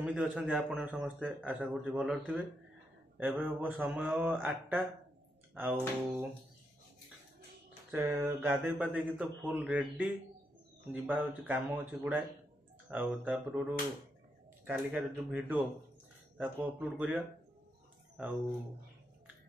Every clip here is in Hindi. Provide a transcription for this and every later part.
केमिति अछंती आपण समस्ते आशा करछि भल थिबे। एबे हो समय 8टा आउ से गाधे पाधे की तो फुल रेडी जीवा होछि काम अछि गुडाय आउ तापर कालिकार जो वीडियो ताको अपलोड करिया। आउ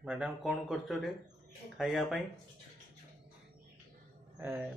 मैडम कौन करछो रे खाइया पई?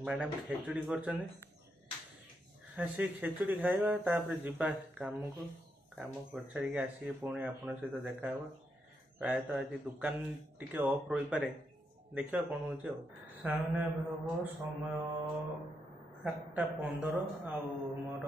मैडम खेचुड़ी करछने से खेचुड़ी खाइबा तापर जीवा काम को काम कर छाड़ी आसी पुणी आपण सहित देखा हुआ। प्रायतः आज दुकान टिके ऑफ रही पारे देखिए कौन हो सामने हम समय 8:15 मोर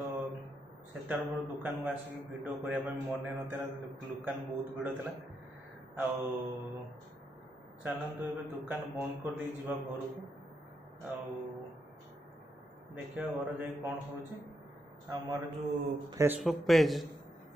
से दुकान को आसिक वीडियो करने मन ना दुकान बहुत भिड़ था। चलतु ए दुकान बंद कर दे जा घर को देखिए घर जा कौन हो मोर जो फेसबुक पेज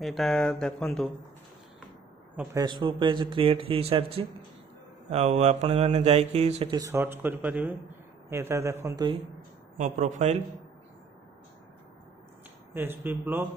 यहाँ देखु मो फेसबुक पेज क्रिएट हो सारी आपण मैंने जाकि सर्च करें। यहाँ देखु मो प्रोफाइल एसपी ब्लॉग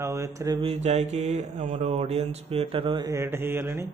आउ एथरे भी जाकि हमर ऑडियंस भी एटार ऐड हो गले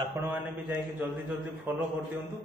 आपण मैंने भी जाकि जल्दी जल्दी फॉलो कर दिंतु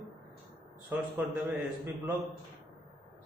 सर्च करदे एसपी ब्लॉग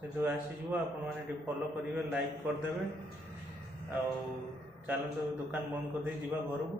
से जो आसीज आपण मैंने फॉलो करेंगे लाइक करदे चलते दुकान बंद कर दे जा घर को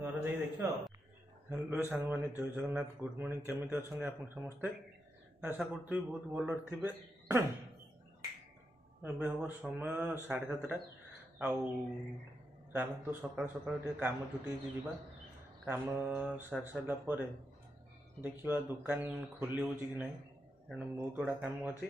घर जा देखिए। हेलो सांग मैंने जय जगन्नाथ गुड मॉर्निंग केमिति अच्छा आप समस्ते आशा करते बहुत भल थे। एबे हम समय 7:30 चलते सकाल सकाल काम छुट्टी जा काम सारी सारा पर देखा दुकान खोली हो कि ना तेणु बहुत गुड़ा काम अच्छी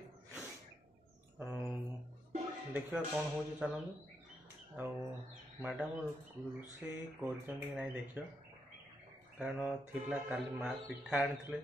देखा कौन हो चलते मैडम रोसे कर देखिए कारण थिला काली माँ पिठा आनी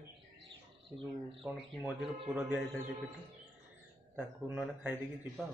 जो कौन मझे पुर दिखाई पिठा ताकू ना खाईदे जीवा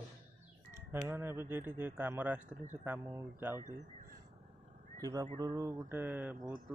मैंने जी कम आसती से कम जावा पूर्व गोटे बहुत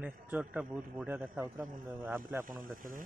नेचरटा बहुत बढ़िया देखा मुझे भाविले आप देखिए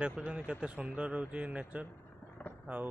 देखुं केते सुंदर रोचे नेचर आउ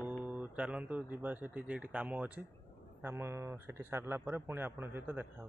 चलतु जीवा से कम अच्छी कम से सारा पर पुणी आपण सहित देखा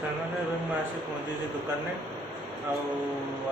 सामने आसी पहुँची दुकान में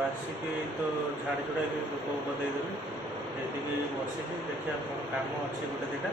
आसिक तो झाड़ झुड़ा लोक बदेदेवी ये बस देखिए कम अच्छी गोटे दुटा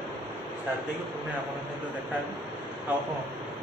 छाड़ी पुणी आप सहित देखा हाँ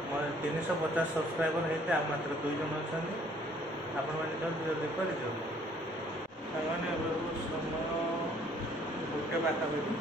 मोर 350 सब्सक्राइबर होते आप मात्र 2 जन अच्छा आपण मैंने जल्दी जल्दी कर दिखाँ समय गोटे पाखापाखि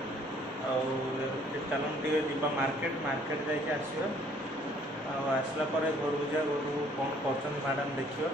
चलन टे मार्केट मार्केट जाके आसला घर को जा घर को कौन कर मैडम देखिए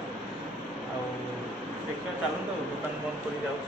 देखिए चलते दुकान बंद कर जाऊँ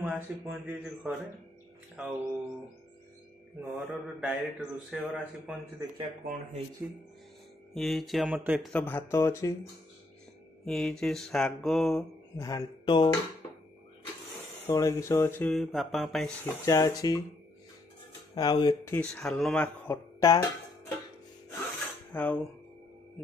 मुझे पहुँची घरे घर डायरेक्ट रोसे घर आसी पहुँची देखिए कौन ये आम तो ये तो भात अच्छी ये शाग घांट तले किस अच्छी बापा सिजा अच्छी आठी सालमा खटा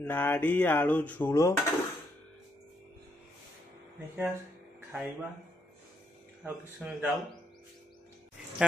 नाड़ी आलू झोल देखिए खाइबा कि समय जाऊ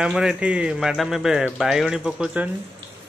आमर ये मैडम एवं बैगणी पकाउन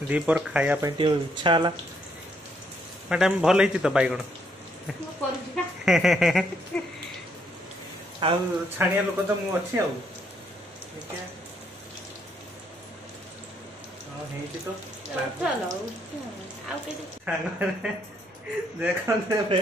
दीपर खायापी इच्छा है मैडम भल तो बैगण छाणिया लोक तो मुझे अच्छी तो देखते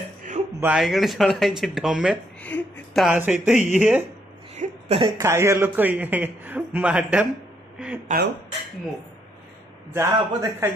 बैगण छड़ा डमे ता सहित ये खाइया लोक मैडम मु जहाँ हम देखा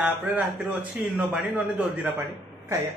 आप रात अच्छी इनो पानी ना जलजीरा पानी खाइया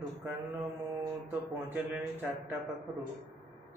दुकान मु तो पहुँचले 4टा पाखु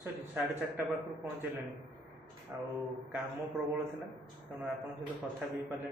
सरी 4:30 पाखु पहुँचले काम प्रबल था तेणु आप सहित कथा भी पारे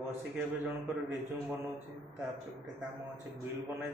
बसिक जनकर रिज्यूम बनाऊँगी गोटे काम अच्छे बिल बनाई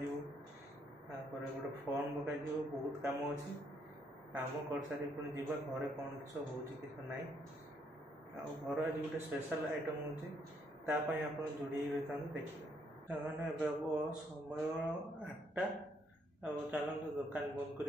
गोटे फर्म पकाई बहुत काम अच्छी काम कर सारी पुणी जा घरे कौन किस हो कि ना घर आज गोटे स्पेशल आइटम होपाई आप जोड़ी देखिए सामान अब समय 8टा चलते दुकान बंद कर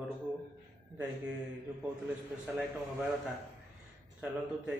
घर को जाकि जो कहते स्पेशल आइटम हवा कथा चलतु जा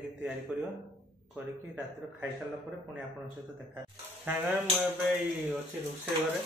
करके रातिर खाई सारा पुणी आप सहित देखा सागर मुझे अच्छी रोसे घरे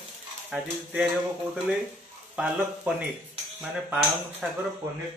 आज या कहते पालक पनीर माने पालंग सागर पनीर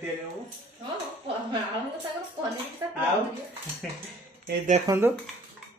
या देखु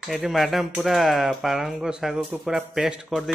ये मैडम पूरा पालंग साग को पूरा पेस्ट कर दे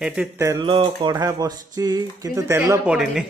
ये तेल कढ़ा बसची किंतु तेल पड़नी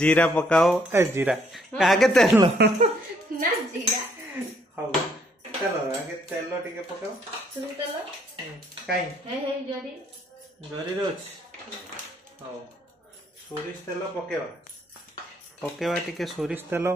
जीरा पकाओ जीरा आगे तेल ना जीरा हाँ चलो आगे तेल टिके पकाओ कहीं जरी अच्छे हाँ सोरिष तेल पकेवा टिके सोरिष तेल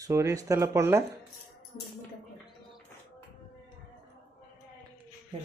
सोरिष तेल पड़ला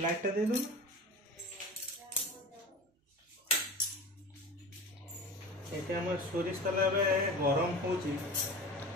लाइट दे दो ये सोरिष तेल गरम हो भर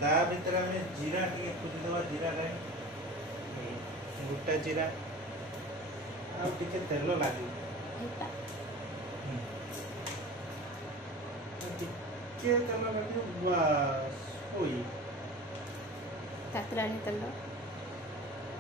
आम जीरा टे खोदीदे जीरा गोटा जीरा आगे तेल लगे तेल लगे कातराणी तेल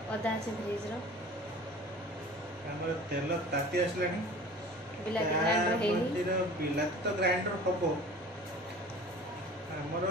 अदा अच्छे फ्रिज तेल ताती आसला बिलाती तो ग्राइंडर हम आमर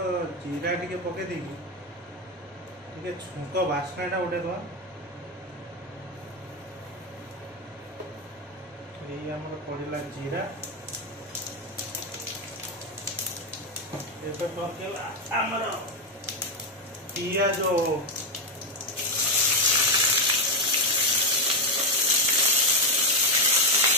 जीरा टे पके टे छुंक बास्ना उठे दवा पड़ा जीरा पकेला आमर पियाज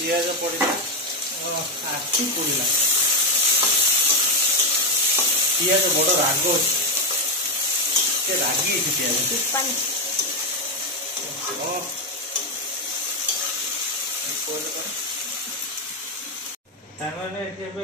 पियाज पड़ा आखि पड़ा पियाज बड़ राग अच्छे रागी पियाज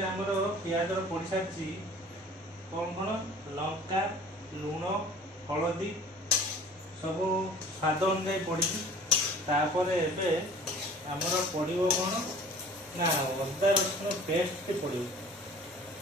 आमर पियाज पड़ सारी कौन कौन लंका लुण हलदी सब स्वाद अनुजाई पड़ी तापर एवं आमर पड़ो कौन ना अदा रसुण पेस्ट पड़ो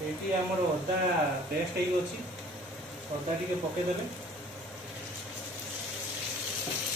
ये आमर अदा पेस्ट अच्छी अदा टी पकईदे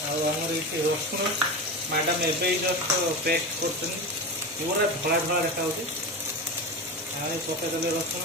आमर ये रसुण मैडम एवं जस्ट पेस्ट कर पूरा धला धला देखा पकईदे रसुण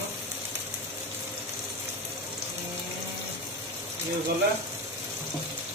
ये गला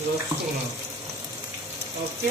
रसुण ओके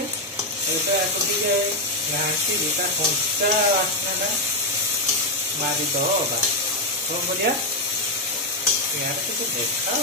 घाटी दुटा कंचा बास्ना मारिदबा कौन करिया यार तो देखा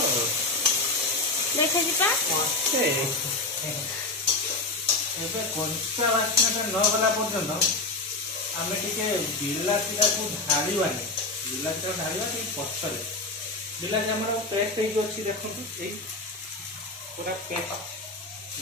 मस्ते कंचा बास्ना न गला पर्यटन आम टे बिलाती को ढाड़वानी बिलाती ढाड़ा टे पछरे बिलाती आम पेस्ट अच्छी देखो पूरा पेस्ट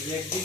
रेडी रेडी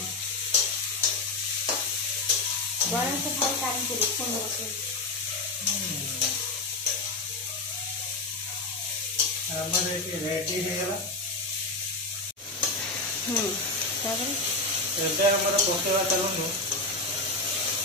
पकेवा चलू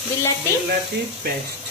बिलाती पेस्ट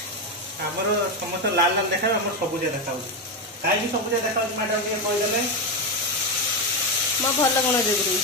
आमर समस्त लाल लाल देखा आम सबुजा देखा कहीं सबुजा देखा मैडम टे कहीदे मैं भल गुण जोगी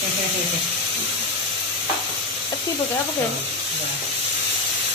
पकड़ा पकड़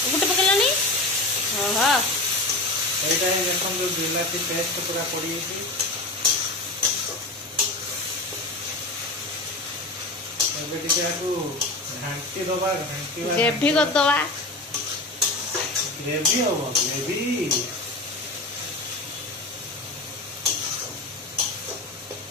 गोटे पकड़ानी हाँ देखो जो बिलाती पेस्ट पूरा पड़ी घाटी दबा घाटी ग्रेवी करदवा ग्रेवी हम ग्रेवी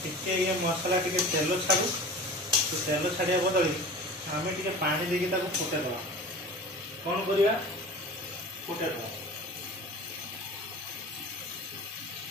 टिके ये मसला टिके तेल छाड़ू तो तेल छाड़िया बदली आम टे पानी देकी फुटेदवा कौन करिया फुटेदवा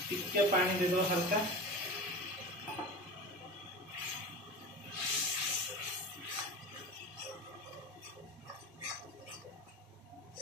टिके पानी देदवा हल्का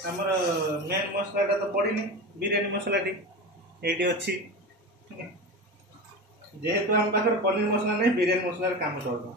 ଆମର ମେନ୍ ମସଲାଟା ତ ପଡ଼ିନି ବିରିୟାନୀ ମସଲାଟି ଏଇଠି ଅଛି। ଯେହେତୁ ଆମ ପାଖରେ ପନିର ମସଲା ନାହିଁ ବିରିୟାନୀ ମସଲାରେ କାମ ଚଳିବ।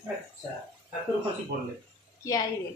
ଆଚ୍ଛା ହାତରୁ ଖସି ପଡ଼ିଲେ କିଏ ଆଇବେ?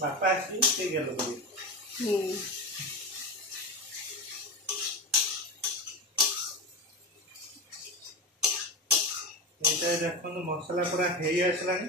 ବାପା ଆସିବେ ସେ ଗେଲ କରିବେ। এইটা দেখନ୍ତୁ ମସଲା ପୁରା ହେଇ ଆସିଲାଣି।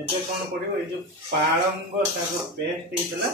ଏବେ କ'ଣ ପଡ଼ିବ ଏଇ ଯୋଉ ପାଳଙ୍ଗ ଶାଗ ପେଷ୍ଟ ହେଇଥିଲା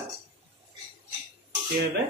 ସେ ଏବେ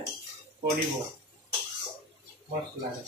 ପଡ଼ିବ ମସଲାରେ।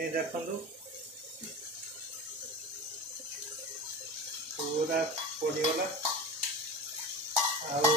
এই ଦେଖନ୍ତୁ ପୁରା ପଡ଼ିଗଲା। ଆଉ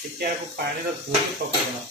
ଟିକେ ଆକୁ ପାଣିର ଧୋଇ ପକେଇଦେବା।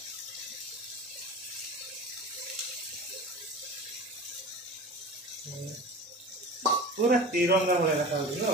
पूरा तिरंगा भलिया ଦେଖାଯାଉଛି ନା।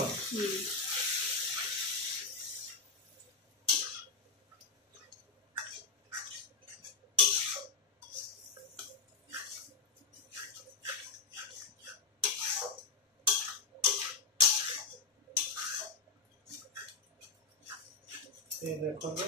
ଦେଖନ୍ତୁ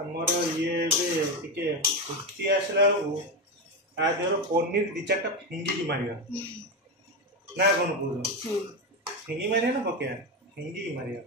ଆମର ଇଏ ଏବେ ଟିକେ ଫୁଟି ଆସିଲା ବେଳକୁ ତା ଦେହରୁ ପନିର ଦି ଚାରିଟା ଫିଙ୍ଗିକି ମାରିବା ନା କ'ଣ କହୁଛ? ଫିଙ୍ଗି ମାରିବା ନା ପକେଇବା? ଫିଙ୍ଗିକି ମାରିବା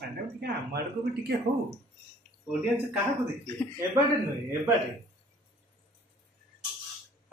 ମାନେ ଟିକେ ଆମ ଆଡ଼କୁ ବି ଟିକେ ହଉ। ଅଡିଏନ୍ସ କାହାକୁ ଦେଖିବେ? ଏବାଟେ ନୁହେଁ ଏବାଟେ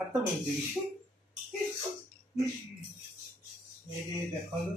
ହାତ ମିଳିଛି। ଏଇଠି ଦେଖନ୍ତୁ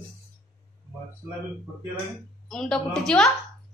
ମସଲା ବି ଫୁଟିଗଲାଣି। ମୁଣ୍ଡ ଫୁଟିଯିବ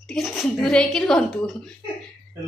ଟିକେ ଦୂରେଇକି ରୁହନ୍ତୁ।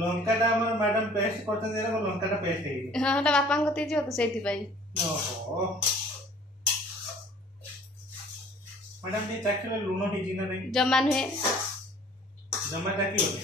ଲଙ୍କାଟା ଆମର ମ୍ୟାଡାମ ପେଷ୍ଟ କରୁଛନ୍ତି ଲଙ୍କାଟା ପେଷ୍ଟ ହେଇଛି। ହଁ ସେଟା ବାପାଙ୍କ କତିକି ଯିବ ତ ସେଇଥିପାଇଁ। ଓହୋ ମ୍ୟାଡାମ ଟିକେ ଚାଖିଲେ ଲୁଣ ହେଇଛି ନା ନାହିଁ? ଜମା ନୁହେଁ। ଜମା ଚାଖିବନି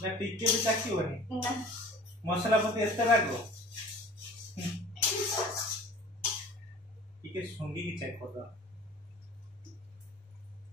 ନା ଟିକେ ବି ଚାଖିବନି? ନା ମସଲା ପ୍ରତି ଏତେ ରାଗ ଟିକେ ଶୁଙ୍ଗିକି ଚେକ୍ କରିଦେବା।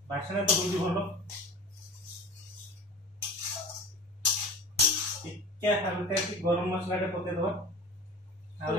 ବାସ୍ନା ତ ହଉଛି ଭଲ। ଟିକେ ହାଲକା କି ଗରମ ମସଲାଟା ପକେଇଦବା।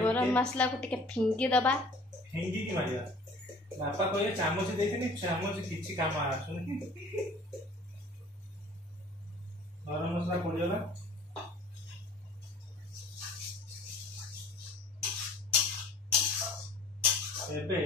ଗରମ ମସଲାକୁ ଟିକେ ଫିଙ୍ଗି ଦବା। ଫିଙ୍ଗିକି ମାରିବା। ବାପା କହିଲେ ଚାମଚ ଦେଇଥିଲି ଚାମଚ କିଛି କାମ ଆସୁନି। ଗରମ ମସଲା ପଡ଼ିଗଲା। ଏବେ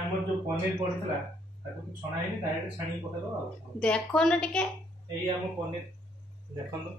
ଆମର ଯୋଉ ପନିର ପଡ଼ିଥିଲା ତାକୁ ଛଣା ହେଇନି ଡାଇରେକ୍ଟ ଛାଣିକି ପକେଇଦବା। ଆଉ ଦେଖୁନ ଟିକେ ଏଇ ଆମ ପନିର ଦେଖନ୍ତୁ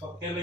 ପକେଇଲେ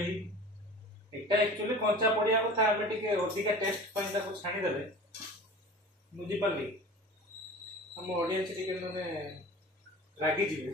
ଏଇଟା ଆକ୍ଚୁଆଲି କଞ୍ଚା ପଡ଼ିବା କଥା। ଆମେ ଟିକେ ଅଧିକା ଟେଷ୍ଟ ପାଇଁ ତାକୁ ଛାଣିଦେଲେ ବୁଝିପାରିଲି ଆମ ଅଡ଼ିଏନ୍ସ ଟିକେ ମାନେ ରାଗିଯିବେ।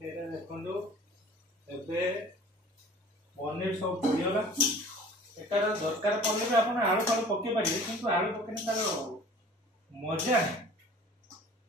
ଏଇଟା ଦେଖନ୍ତୁ ଏବେ ପନିର ସବୁ ପଡ଼ିଗଲା। ଏଟାର ଦରକାର ପଡ଼ିଲେ ବି ଆପଣ ଆଳୁ ଫାଳୁ ପକେଇ ପାରିବେ କିନ୍ତୁ ଆଳୁ ପକେଇଲେ ତାର ମଜା ନାହିଁ।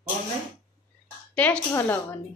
କ'ଣ ନାହିଁ ଟେଷ୍ଟ ଭଲ ହବନି।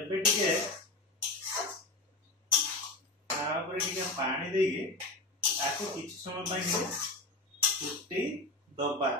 ଏବେ ଟିକେ ତାପରେ ଟିକେ ପାଣି ଦେଇକି ତାକୁ କିଛି ସମୟ ପାଇଁ ଫୁଟେଇ ଦବା।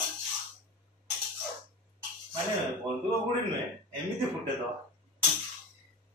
ମାନେ ବନ୍ଧୁକ ଗୁଡ଼ି ନୁହେଁ ଏମିତି ଫୁଟେଇଦବା।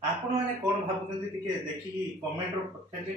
ଆପଣ ମାନେ କ'ଣ ଭାବୁଛନ୍ତି ଟିକେ ଦେଖିକି କମେଣ୍ଟରେ ପଠେଇଲେ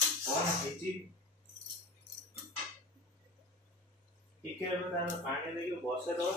କ'ଣ ହେଇଛି। ଟିକେ ତାର ପାଣି ଦେଇକି ବସେଇଦବା।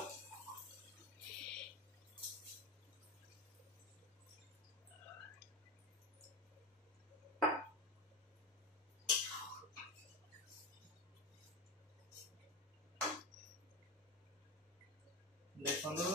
ଦେଖନ୍ତୁ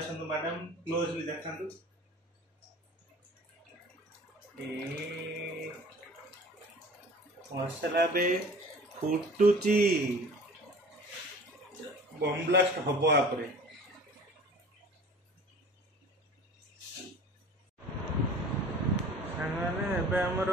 ଆସନ୍ତୁ ମ୍ୟାଡାମ କ୍ଲୋଜଲି ଦେଖନ୍ତୁ। ମସଲା ଏବେ ଫୁଟୁଛି। ବମ୍ ବ୍ଲାଷ୍ଟ ହବ ଆପରେ। ସାଙ୍ଗମାନେ ଏବେ ଆମର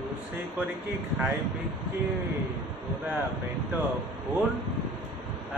ରୋଷେଇ କରିକି ଖାଇ ପିଇକି ପୁରା ପେଟ ଫୁଲ।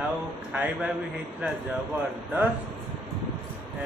ଆଉ ଖାଇବା ବି ହେଇଥିଲା ଜବରଦସ୍ତ।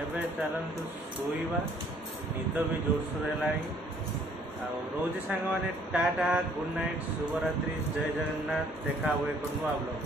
ଏବେ ଚାଲନ୍ତୁ ଶୋଇବା। ନିଦ ବି ଜୋରସୋର ହେଲାଣି। ଆଉ ରହୁଛି ସାଙ୍ଗମାନେ ଟାଟା ଗୁଡ୍ ନାଇଟ୍ ଶୁଭରାତ୍ରି ଜୟ ଜଗନ୍ନାଥ। ଦେଖା ହୁଏ ଏକ ନୂଆ ବ୍ଲଗ୍।